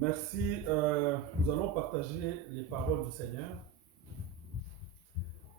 Merci. Nous allons partager les paroles du Seigneur.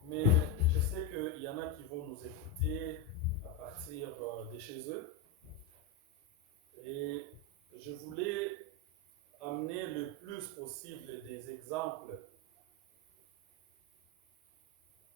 Mais je sais qu'il y en a qui vont nous écouter à partir de chez eux. Et je voulais amener le plus possible des exemples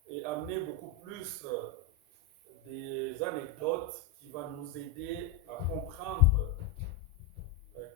et amener beaucoup plus des anecdotes qui vont nous aider à comprendre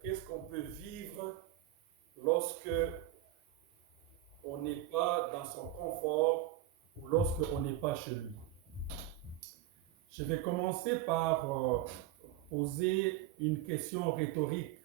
qu'est-ce qu'on peut vivre lorsque on n'est pas dans son confort ou lorsque on n'est pas chez lui. Je vais commencer par poser une question rhétorique.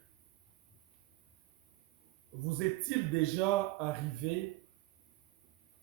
Vous est-il déjà arrivé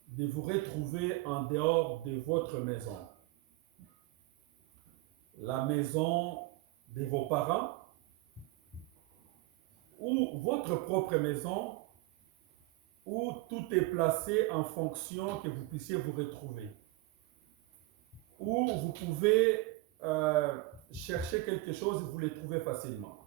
de vous retrouver en dehors de votre maison? La maison de vos parents ou votre propre maison où tout est placé en fonction que vous puissiez vous retrouver. Où vous pouvez chercher quelque chose et vous le trouvez facilement.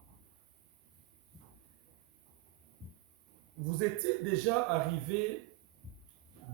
Vous est-il déjà arrivé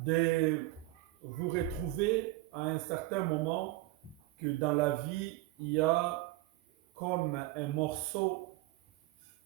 de vous retrouver à un certain moment que dans la vie, il y a comme un morceau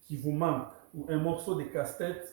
qui vous manque ou un morceau de casse-tête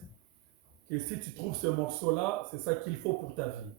que si tu trouves ce morceau-là, c'est ça qu'il faut pour ta vie.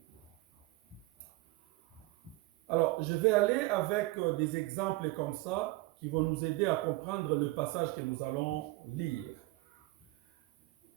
Alors, je vais aller avec des exemples comme ça qui vont nous aider à comprendre le passage que nous allons lire.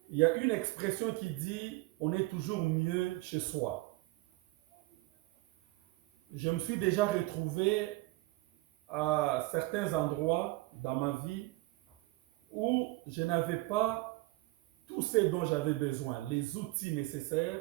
Il y a une expression qui dit « on est toujours mieux chez soi ». Je me suis déjà retrouvé à certains endroits dans ma vie où je n'avais pas tout ce dont j'avais besoin, les outils nécessaires,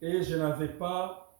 et je n'avais pas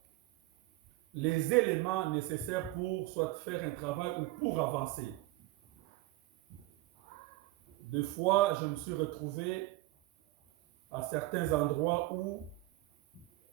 les éléments nécessaires pour soit faire un travail ou pour avancer. Deux fois, je me suis retrouvé à certains endroits où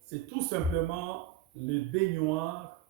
c'est tout simplement le baignoire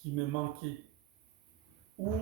qui me manquait, ou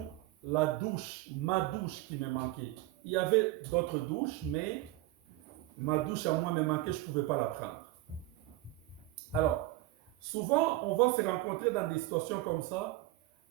la douche, ma douche qui me manquait. Il y avait d'autres douches, mais ma douche à moi me manquait, je ne pouvais pas la prendre. Alors, souvent, on va se rencontrer dans des situations comme ça,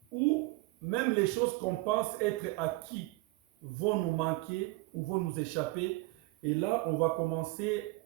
où même les choses qu'on pense être acquis vont nous manquer ou vont nous échapper. Et là, on va commencer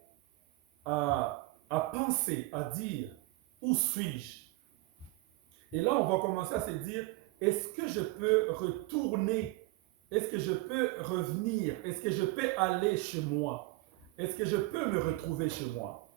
à penser, à dire, où suis-je? Et là, on va commencer à se dire, est-ce que je peux retourner? Est-ce que je peux revenir? Est-ce que je peux aller chez moi? Est-ce que je peux me retrouver chez moi?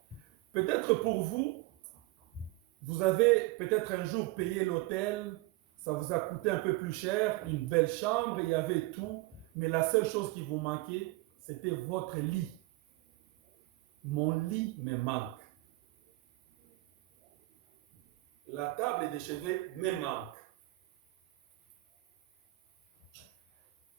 Peut-être pour vous, vous avez peut-être un jour payé l'hôtel, ça vous a coûté un peu plus cher, une belle chambre, il y avait tout, mais la seule chose qui vous manquait, c'était votre lit. Mon lit me manque. La table de chevet me manque.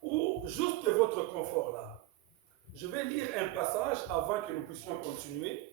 Ou juste votre confort là. Je vais lire un passage avant que nous puissions continuer.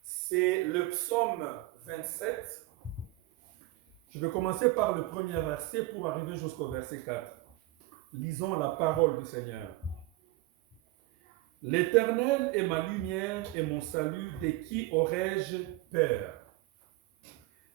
C'est le psaume 27. Je vais commencer par le premier verset pour arriver jusqu'au verset 4. Lisons la parole du Seigneur. L'Éternel est ma lumière et mon salut, de qui aurais-je peur?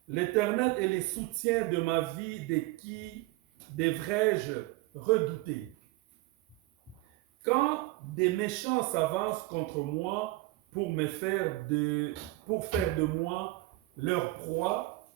L'Éternel est le soutien de ma vie, de qui devrais-je redouter? Quand des méchants s'avancent contre moi pour faire de moi leur proie,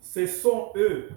ce sont eux,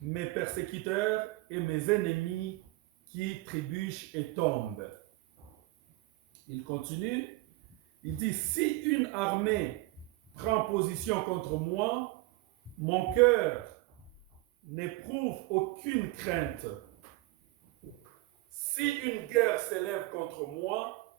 mes persécuteurs et mes ennemis, qui trébuchent et tombent. Il continue, il dit, si une armée prend position contre moi, mon cœur n'éprouve aucune crainte. Si une guerre s'élève contre moi,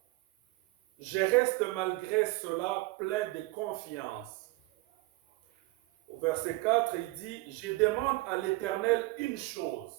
je reste malgré cela plein de confiance. Au verset 4, il dit, je demande à l'Éternel une chose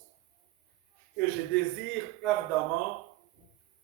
que je désire ardemment.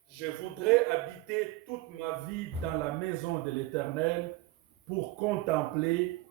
Je voudrais habiter toute ma vie dans la maison de l'Éternel pour contempler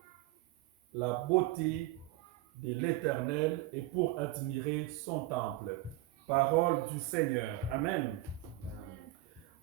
la beauté de l'Éternel et pour admirer son temple. Parole du Seigneur. Amen.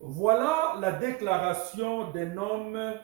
Voilà la déclaration d'un homme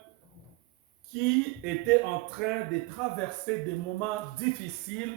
qui était en train de traverser des moments difficiles.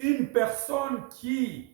Une personne qui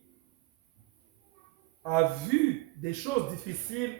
a vu des choses difficiles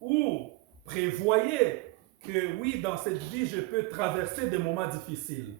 ou prévoyait que oui, dans cette vie, je peux traverser des moments difficiles.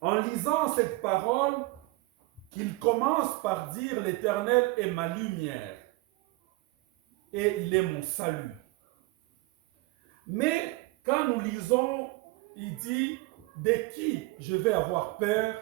En lisant cette parole, il commence par dire l'Éternel est ma lumière et il est mon salut. Mais quand nous lisons, il dit de qui je vais avoir peur,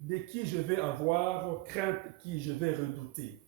de qui je vais avoir crainte, qui je vais redouter.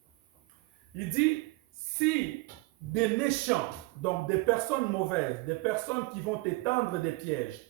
Il dit si des méchants, donc des personnes mauvaises, des personnes qui vont t'étendre des pièges,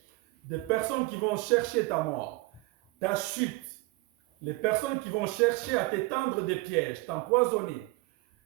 des personnes qui vont chercher ta mort, ta chute, les personnes qui vont chercher à t'étendre des pièges, t'empoisonner,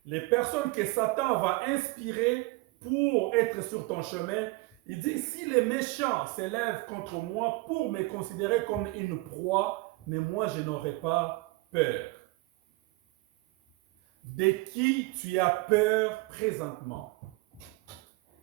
les personnes que Satan va inspirer pour être sur ton chemin, il dit, si les méchants s'élèvent contre moi pour me considérer comme une proie, mais moi je n'aurai pas peur. De qui tu as peur présentement?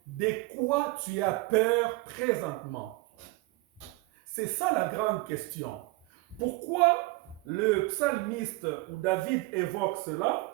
De quoi tu as peur présentement? C'est ça la grande question. Pourquoi le psalmiste ou David évoque cela?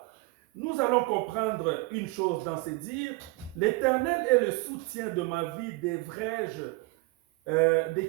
Nous allons comprendre une chose dans ces dires. L'Éternel est le soutien de ma vie, de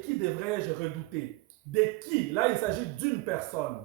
qui devrais-je redouter? De qui? Là, il s'agit d'une personne.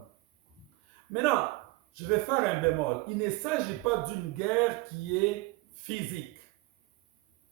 Maintenant, je vais faire un bémol. Il ne s'agit pas d'une guerre qui est physique.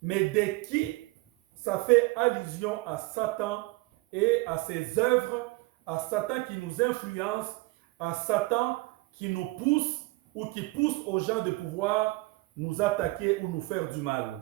Mais de qui? Ça fait allusion à Satan et à ses œuvres, à Satan qui nous influence, à Satan qui nous pousse ou qui pousse aux gens de pouvoir nous attaquer ou nous faire du mal.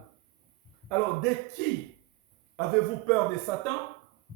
Alors, de qui avez-vous peur? Des Satan?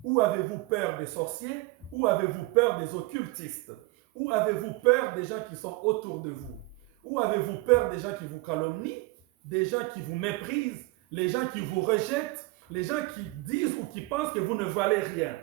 Ou avez-vous peur des sorciers? Ou avez-vous peur des occultistes? Ou avez-vous peur des gens qui sont autour de vous? Ou avez-vous peur des gens qui vous calomnient? Des gens qui vous méprisent? Les gens qui vous rejettent? Les gens qui disent ou qui pensent que vous ne valez rien?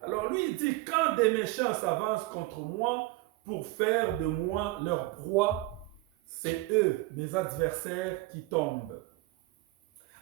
Alors lui, il dit, quand des méchants s'avancent contre moi pour faire de moi leur proie, c'est eux, mes adversaires, qui tombent.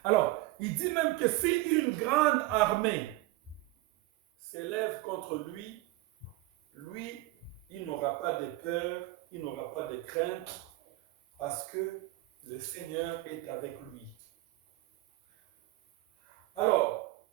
Alors, il dit même que si une grande armée s'élève contre lui, lui, il n'aura pas de peur, il n'aura pas de crainte, parce que le Seigneur est avec lui. Alors,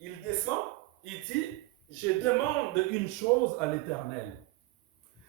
il descend, il dit, je demande une chose à l'Éternel.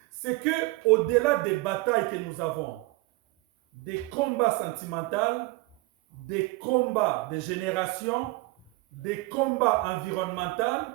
C'est que au-delà des batailles que nous avons, des combats sentimentaux, des combats de génération, des combats environnementaux,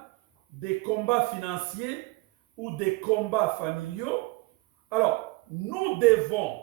des combats financiers ou des combats familiaux, alors nous devons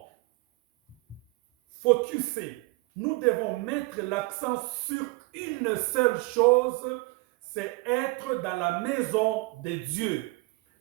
focuser, nous devons mettre l'accent sur une seule chose, c'est être dans la maison de Dieu,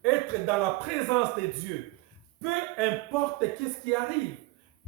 être dans la présence de Dieu. Peu importe qu'est-ce qui arrive,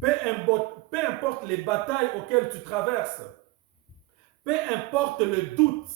peu importe les batailles auxquelles tu traverses, peu importe le doute,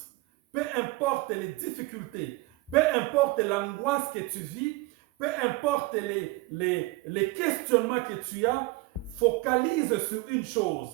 peu importe les difficultés, peu importe l'angoisse que tu vis, peu importe les questionnements que tu as, focalise sur une chose.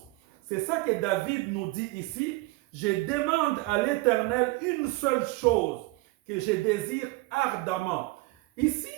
C'est ça que David nous dit ici. Je demande à l'Éternel une seule chose que je désire ardemment. Ici,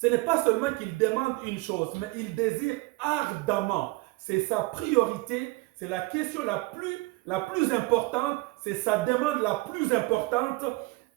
ce n'est pas seulement qu'il demande une chose, mais il désire ardemment. C'est sa priorité, c'est la question la plus importante, c'est sa demande la plus importante.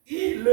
Il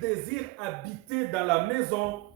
désire habiter dans la maison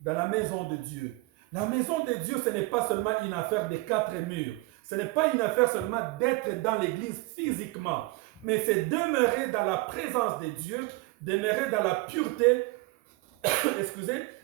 de Dieu. La maison de Dieu, ce n'est pas seulement une affaire des quatre murs. Ce n'est pas une affaire seulement d'être dans l'église physiquement, mais c'est demeurer dans la présence de Dieu, demeurer dans la pureté,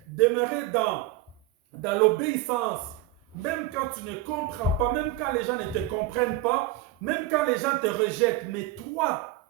demeurer dans l'obéissance, même quand tu ne comprends pas, même quand les gens ne te comprennent pas, même quand les gens te rejettent, mais toi,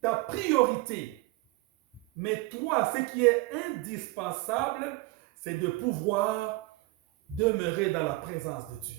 ta priorité, mais toi, ce qui est indispensable, c'est de pouvoir demeurer dans la présence de Dieu.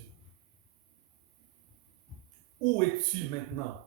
Où es-tu maintenant?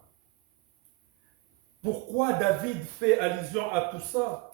Pourquoi David fait allusion à tout ça?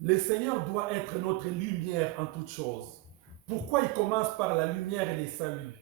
Le Seigneur doit être notre lumière en toutes choses. Pourquoi il commence par la lumière et les saluts?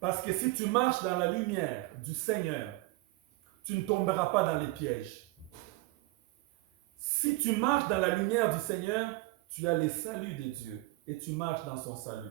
Parce que si tu marches dans la lumière du Seigneur, tu ne tomberas pas dans les pièges. Si tu marches dans la lumière du Seigneur, tu as les saluts de Dieu et tu marches dans son salut.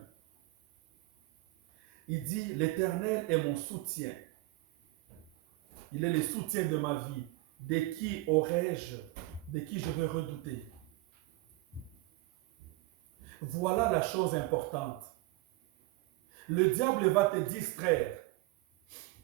Il dit, l'Éternel est mon soutien. Il est le soutien de ma vie. De qui je vais redouter? Voilà la chose importante. Le diable va te distraire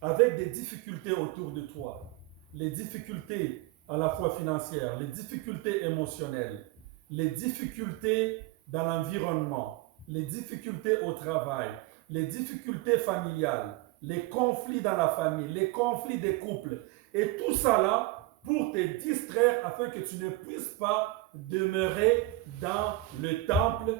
avec des difficultés autour de toi. Les difficultés à la fois financières, les difficultés émotionnelles, les difficultés dans l'environnement, les difficultés au travail, les difficultés familiales, les conflits dans la famille, les conflits des couples. Et tout ça là pour te distraire afin que tu ne puisses pas demeurer dans le temple,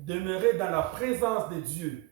demeurer dans la présence de Dieu.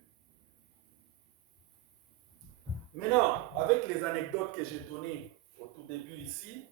Maintenant, avec les anecdotes que j'ai données au tout début ici,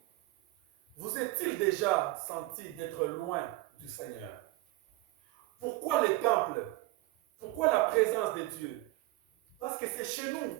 vous êtes-il déjà senti d'être loin du Seigneur? Pourquoi le temple? Pourquoi la présence de Dieu? Parce que c'est chez nous.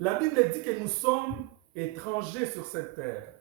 La Bible dit que nous sommes étrangers sur cette terre.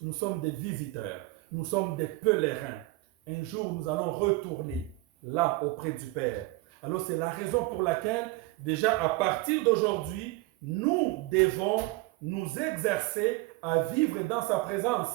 Nous sommes des visiteurs. Nous sommes des pèlerins. Un jour, nous allons retourner là auprès du Père. Alors, c'est la raison pour laquelle, déjà à partir d'aujourd'hui, nous devons nous exercer à vivre dans sa présence.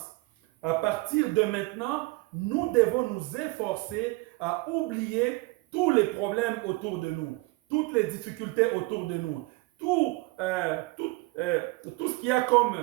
À partir de maintenant, nous devons nous efforcer à oublier tous les problèmes autour de nous, toutes les difficultés autour de nous, tout ce qu'il y a comme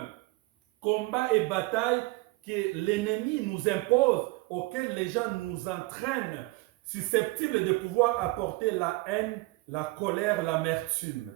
combat et bataille que l'ennemi nous impose, auxquels les gens nous entraînent, susceptibles de pouvoir apporter la haine, la colère, l'amertume.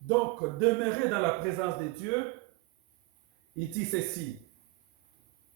Donc, demeurer dans la présence de Dieu, il dit ceci.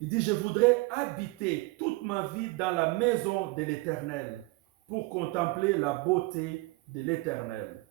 Il dit, je voudrais habiter toute ma vie dans la maison de l'Éternel pour contempler la beauté de l'Éternel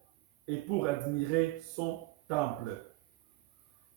et pour admirer son temple.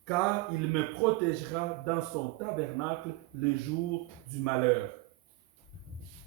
Car il me protégera dans son tabernacle le jour du malheur.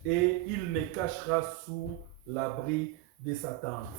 Et il me cachera sous l'abri de sa tente.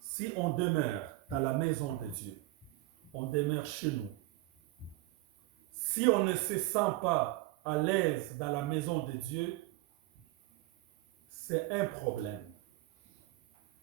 Si on demeure dans la maison de Dieu, on demeure chez nous. Si on ne se sent pas à l'aise dans la maison de Dieu, c'est un problème.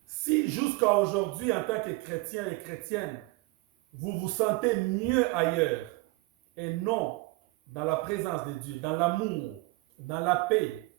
Si jusqu'à aujourd'hui, en tant que chrétien et chrétienne, vous vous sentez mieux ailleurs et non dans la présence de Dieu, dans l'amour, dans la paix,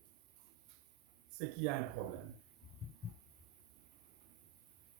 c'est qu'il y a un problème.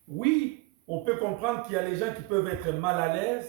Oui, on peut comprendre qu'il y a les gens qui peuvent être mal à l'aise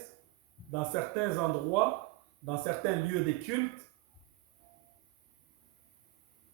dans certains endroits, dans certains lieux de culte,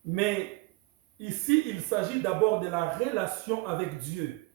mais ici, il s'agit d'abord de la relation avec Dieu.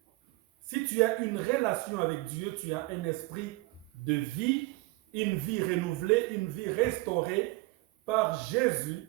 Si tu as une relation avec Dieu, tu as un esprit de vie, une vie renouvelée, une vie restaurée par Jésus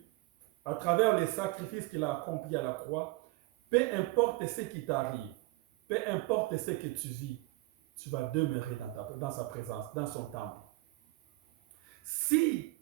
à travers les sacrifices qu'il a accomplis à la croix. Peu importe ce qui t'arrive, peu importe ce que tu vis, tu vas demeurer dans sa présence, dans son temple. Si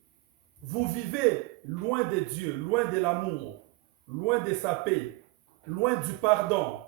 vous vivez loin de Dieu, loin de l'amour, loin de sa paix, loin du pardon,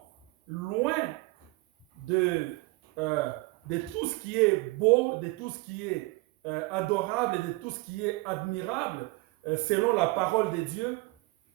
loin de tout ce qui est beau, de tout ce qui est adorable et de tout ce qui est admirable selon la parole de Dieu,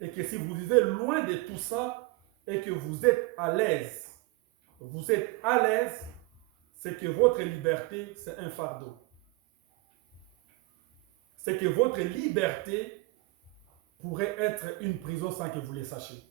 et que si vous vivez loin de tout ça et que vous êtes à l'aise, c'est que votre liberté, c'est un fardeau. C'est que votre liberté pourrait être une prison sans que vous le sachiez.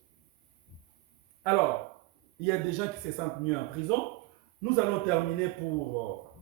Alors, il y a des gens qui se sentent mieux en prison. Nous allons terminer pour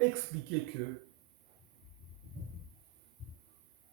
expliquer que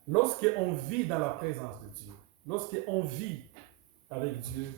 lorsqu'on vit dans la présence de Dieu, lorsqu'on vit avec Dieu,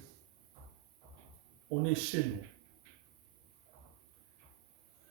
on est chez nous.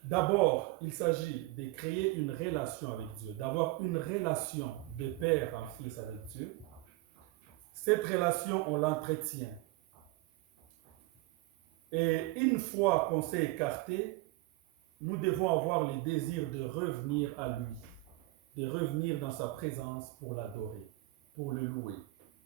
D'abord, il s'agit de créer une relation avec Dieu, d'avoir une relation de père en fils avec Dieu. Cette relation, on l'entretient. Et une fois qu'on s'est écarté, nous devons avoir le désir de revenir à lui, de revenir dans sa présence pour l'adorer, pour le louer,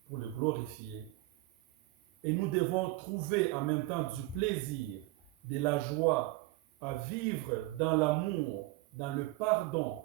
pour le glorifier Et nous devons trouver en même temps du plaisir, de la joie à vivre dans l'amour, dans le pardon,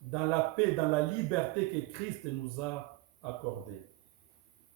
dans la paix, dans la liberté que Christ nous a accordée.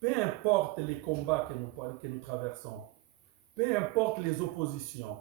Peu importe les combats que nous traversons, peu importe les oppositions,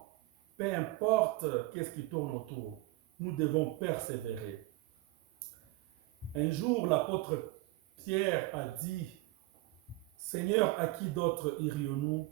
peu importe qu'est-ce qui tourne autour, nous devons persévérer. Un jour, l'apôtre Pierre a dit, Seigneur, à qui d'autre irions-nous?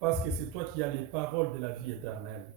Parce que c'est toi qui as les paroles de la vie éternelle.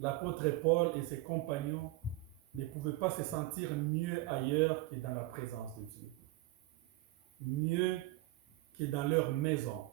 L'apôtre Paul et ses compagnons ne pouvaient pas se sentir mieux ailleurs que dans la présence de Dieu. Mieux que dans leur maison.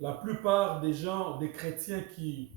La plupart des gens, des chrétiens qui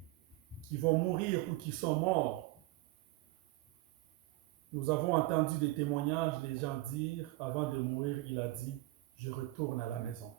vont mourir ou qui sont morts, nous avons entendu des témoignages des gens dire, avant de mourir, il a dit, je retourne à la maison.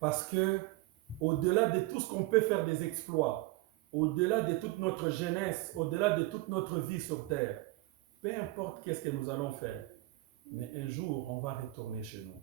Parce que, au-delà de tout ce qu'on peut faire des exploits, au-delà de toute notre jeunesse, au-delà de toute notre vie sur terre, peu importe qu'est-ce que nous allons faire, mais un jour, on va retourner chez nous.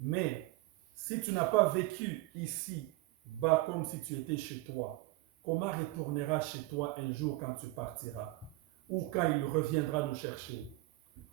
Mais, si tu n'as pas vécu ici, bas comme si tu étais chez toi, comment retourneras chez toi un jour quand tu partiras ou quand il reviendra nous chercher?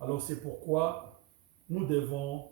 Alors c'est pourquoi nous devons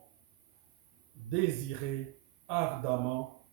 désirer ardemment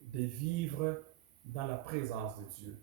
de vivre dans la présence de Dieu.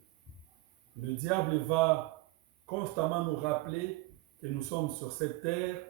Le diable va constamment nous rappeler que nous sommes sur cette terre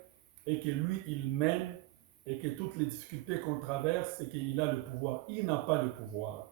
et que lui, il mène et que toutes les difficultés qu'on traverse, c'est qu'il a le pouvoir. Il n'a pas le pouvoir.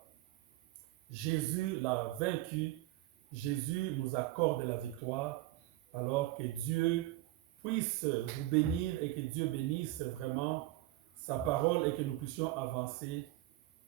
Jésus l'a vaincu. Jésus nous accorde la victoire. Alors que Dieu puisse vous bénir et que Dieu bénisse vraiment sa parole et que nous puissions avancer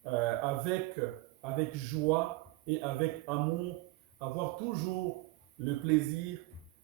avec joie et avec amour, avoir toujours le plaisir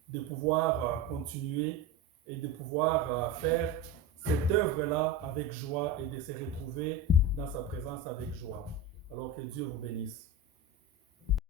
de pouvoir continuer et de pouvoir faire cette œuvre-là avec joie et de se retrouver dans sa présence avec joie. Alors que Dieu vous bénisse.